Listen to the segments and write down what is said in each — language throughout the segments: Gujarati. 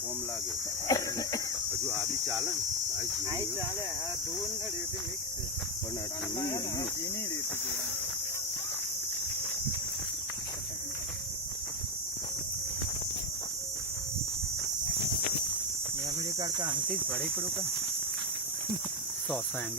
ફોર્મ લાગે હજુ આ બી ચાલે ને આ ચાલે આ ધોન ને રેતી મિક્સ છે પણ આ ચીની રેતી છે મેમરી કાર્ડ का अंतिम भरे पड़ो का 100 MB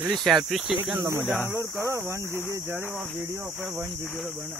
એટલે સેલ્ફી સ્ટિક ને તો મજા डाउनलोड करो 1 GB जड़े वो वीडियो पर 1 GB रो बना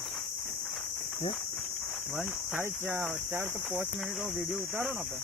है 1 साइड 4 तो 5 मिनट का वीडियो उतारो ना पे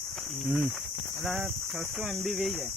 અને 600 MB વે જાય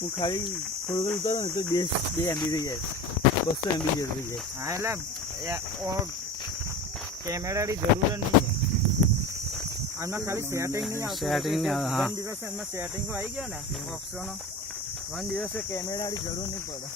હું ખાલી થોડું ઉતારો ને તો 2 MB થઈ જાય 200 MB જેટલું થઈ જાય હા એટલે કેમેરાની જરૂર નહીં છે આમાં ખાલી સેટિંગ નહીં આવતું સેટિંગ નહીં આવે હા વન દિવસ એમાં સેટિંગ આવી ગયા ને ઓપ્શનો વન દિવસે કેમેરાની જરૂર નહીં પડે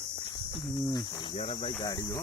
જરા ભાઈ ગાડી હો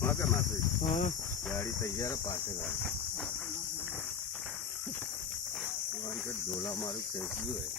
હા કે માસે હા ગાડી તૈયાર પાસે ગાડી કે ડોલા મારું ખેંચ્યું હોય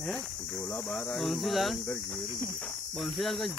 હે ડોલા બહાર બંસીલાલ? આવ્યું અંદર ઘેરું છે બંસીલાલ કોઈ